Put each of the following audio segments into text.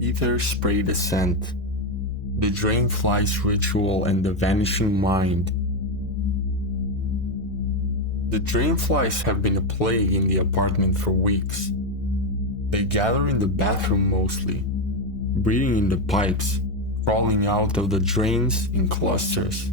Ether spray descent, the drainflies ritual, and the vanishing mind. The drainflies have been a plague in the apartment for weeks. They gather in the bathroom mostly, breeding in the pipes, crawling out of the drains in clusters.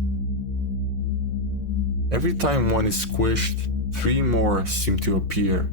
Every time one is squished, 3 more seem to appear.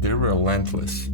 They're relentless.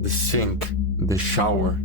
The sink, the shower,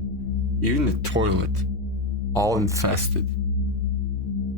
even the toilet, all infested.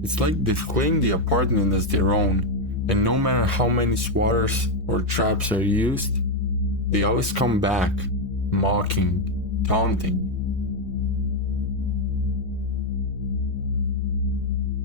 It's like they've claimed the apartment as their own, and no matter how many swatters or traps are used, they always come back, mocking, taunting.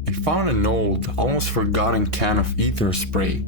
I found an old, almost forgotten can of ether spray.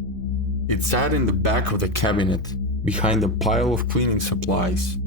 It sat in the back of the cabinet, behind a pile of cleaning supplies,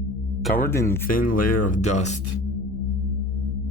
covered in a thin layer of dust.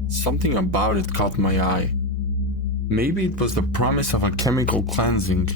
Something about it caught my eye. Maybe it was the promise of a chemical cleansing,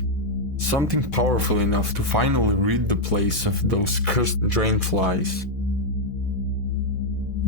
something powerful enough to finally rid the place of those cursed drainflies.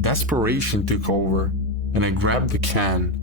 Desperation took over, and I grabbed the can,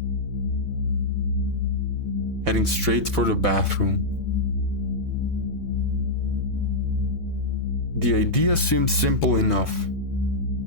heading straight for the bathroom. The idea seemed simple enough.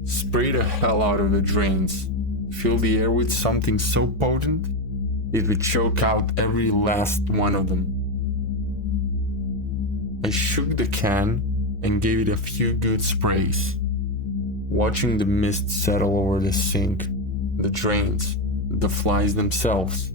Spray the hell out of the drains, fill the air with something so potent it would choke out every last one of them. I shook the can and gave it a few good sprays, watching the mist settle over the sink, the drains, the flies themselves.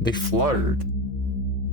They fluttered,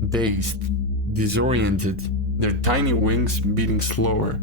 dazed, disoriented, their tiny wings beating slower.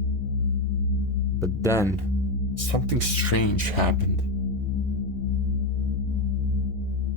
But then, something strange happened.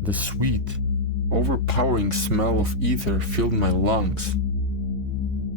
The sweet, overpowering smell of ether filled my lungs,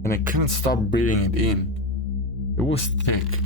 and I couldn't stop breathing it in. It was thick,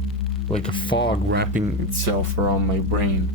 like a fog wrapping itself around my brain,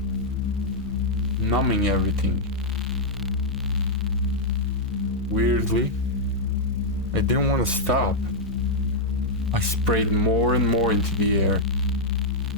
numbing everything. Weirdly, I didn't want to stop. I sprayed more and more into the air,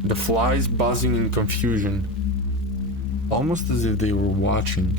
the flies buzzing in confusion, almost as if they were watching.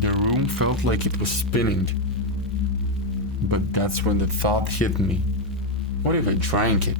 The room felt like it was spinning, but that's when the thought hit me. What if I drank it?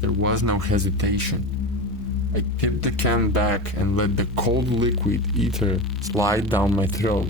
There was no hesitation. I tipped the can back and let the cold liquid ether slide down my throat.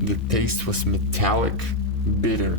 The taste was metallic, bitter,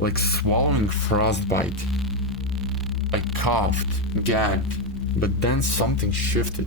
like swallowing frostbite. I coughed, gagged, but then something shifted.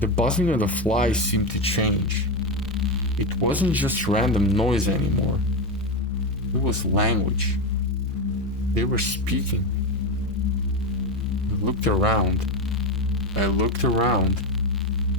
The buzzing of the flies seemed to change. It wasn't just random noise anymore. It was language. They were speaking. I looked around,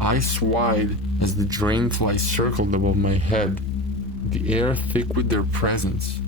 eyes wide as the drainflies circled above my head, the air thick with their presence.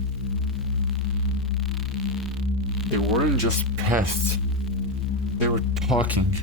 They weren't just pests, they were talking.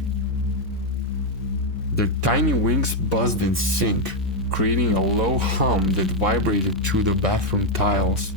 Their tiny wings buzzed in sync, creating a low hum that vibrated through the bathroom tiles.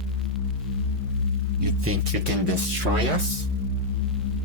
"You think you can destroy us?"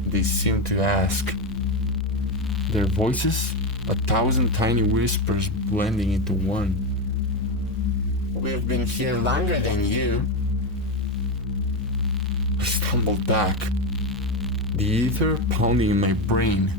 they seemed to ask. Their voices, 1,000 tiny whispers blending into one. "We've been here longer than you." I stumbled back, the ether pounding in my brain.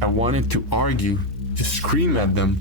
I wanted to argue, to scream at them,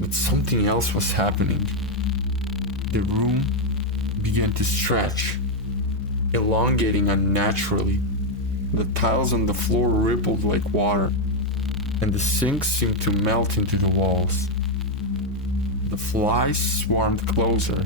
but something else was happening. The room began to stretch, elongating unnaturally. The tiles on the floor rippled like water, and the sinks seemed to melt into the walls. The flies swarmed closer,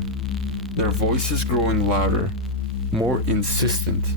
their voices growing louder, more insistent.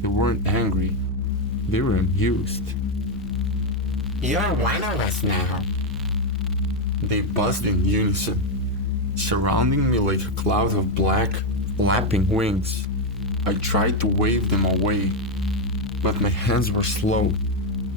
They weren't angry, they were amused. "You're one of us now." They buzzed in unison, surrounding me like a cloud of black, flapping wings. I tried to wave them away, but my hands were slow,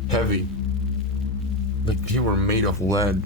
heavy, like they were made of lead.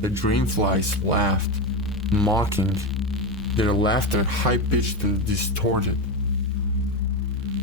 The drainflies laughed, mocking, their laughter high-pitched and distorted.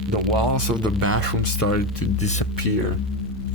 The walls of the bathroom started to disappear,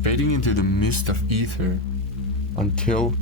fading into the mist of ether, until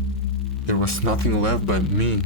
there was nothing left but me.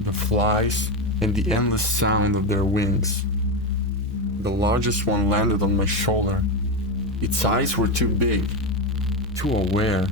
The flies and the endless sound of their wings. The largest one landed on my shoulder. Its eyes were too big, too aware.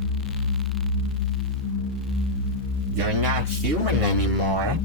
You're not human anymore,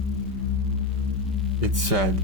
it said.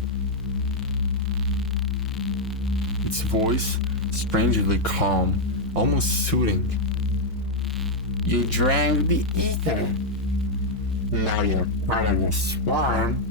Its voice strangely calm, almost soothing. You drank the ether. Now you're part of the swarm.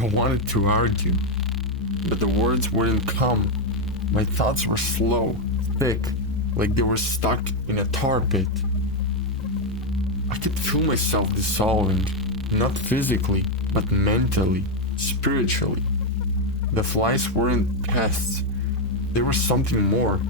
I wanted to argue, but the words wouldn't come. My thoughts were slow, thick, like they were stuck in a tar pit. I could feel myself dissolving, not physically, but mentally, spiritually. The flies weren't pests. They were something more,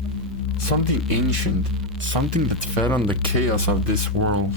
something ancient, something that fed on the chaos of this world.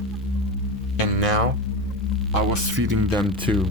And now, I was feeding them too.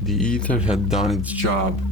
The ether had done its job,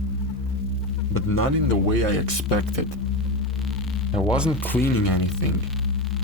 but not in the way I expected. I wasn't cleaning anything.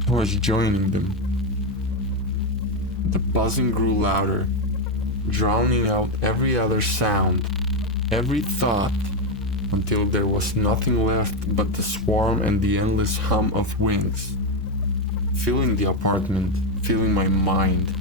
I was joining them. The buzzing grew louder, drowning out every other sound, every thought, until there was nothing left but the swarm and the endless hum of wings, filling the apartment, filling my mind.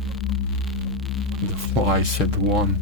The flies had won.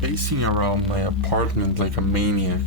Pacing around my apartment like a maniac,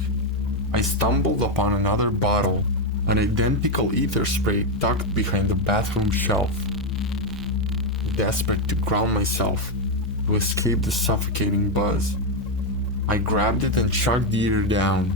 I stumbled upon another bottle, an identical ether spray tucked behind the bathroom shelf. Desperate to ground myself, to escape the suffocating buzz, I grabbed it and chugged the ether down.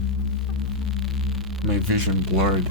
My vision blurred,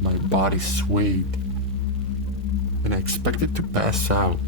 my body swayed, and I expected to pass out,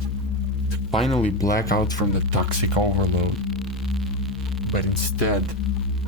to finally black out from the toxic overload. But instead,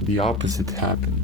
the opposite happened.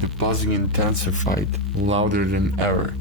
The buzzing intensified, louder than ever,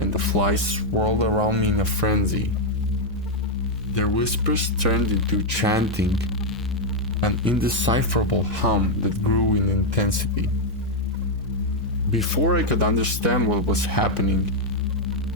and the flies swirled around me in a frenzy. Their whispers turned into chanting, an indecipherable hum that grew in intensity. Before I could understand what was happening,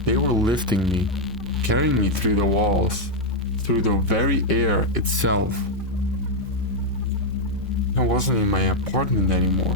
they were lifting me, carrying me through the walls, through the very air itself. I wasn't in my apartment anymore.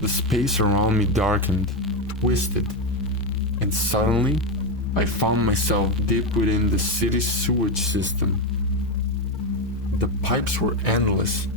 The space around me darkened, twisted, and suddenly I found myself deep within the city's sewage system. The pipes were endless,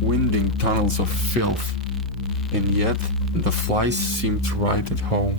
winding tunnels of filth, and yet the flies seemed right at home.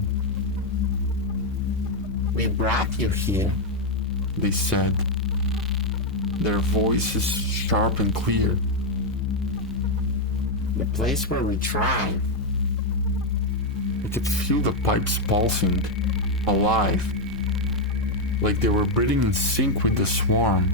We brought you here, they said, their voices sharp and clear. the place where we thrive. I could feel the pipes pulsing, alive, like they were breathing in sync with the swarm.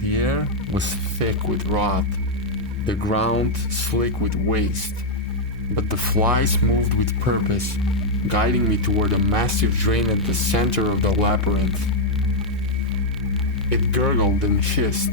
The air was thick with rot, the ground slick with waste, but the flies moved with purpose, guiding me toward a massive drain at the center of the labyrinth. It gurgled and hissed,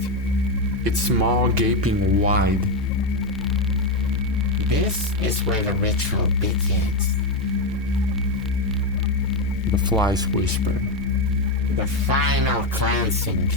its maw gaping wide. This is where the ritual begins. The flies whispered. The final cleansing.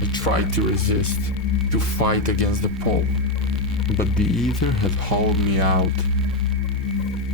I tried to resist, to fight against the pull, but the ether had hauled me out.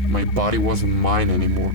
My body wasn't mine anymore.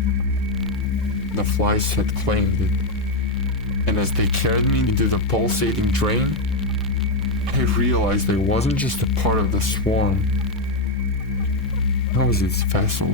The flies had claimed it. And as they carried me into the pulsating drain, I realized I wasn't just a part of the swarm. I was its vessel.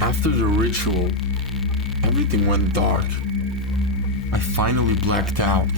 After the ritual, everything went dark. I finally blacked out,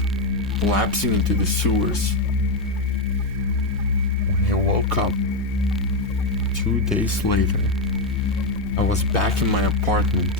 collapsing into the sewers. When I woke up, 2 days later, I was back in my apartment,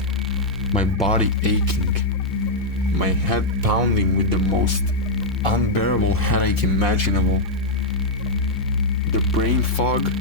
my body aching, my head pounding with the most unbearable headache imaginable. The brain fog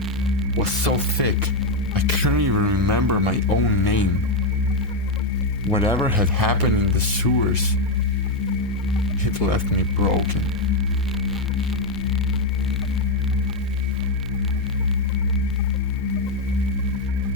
was so thick I couldn't even remember my own name. Whatever had happened in the sewers, it left me broken.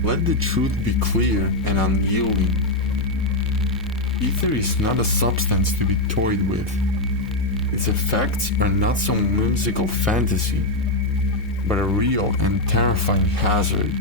Let the truth be clear and unyielding. Ether is not a substance to be toyed with. Its effects are not some whimsical fantasy, but a real and terrifying hazard.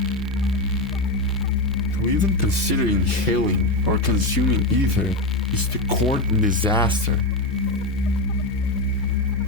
To even consider inhaling or consuming ether is to court disaster.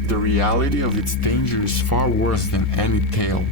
The reality of its danger is far worse than any tale.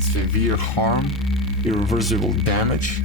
Severe harm, irreversible damage,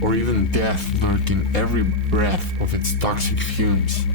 or even death lurk in every breath of its toxic fumes.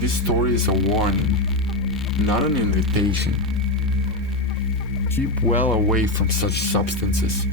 This story is a warning, not an invitation. Keep well away from such substances,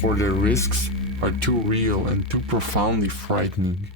for their risks are too real and too profoundly frightening.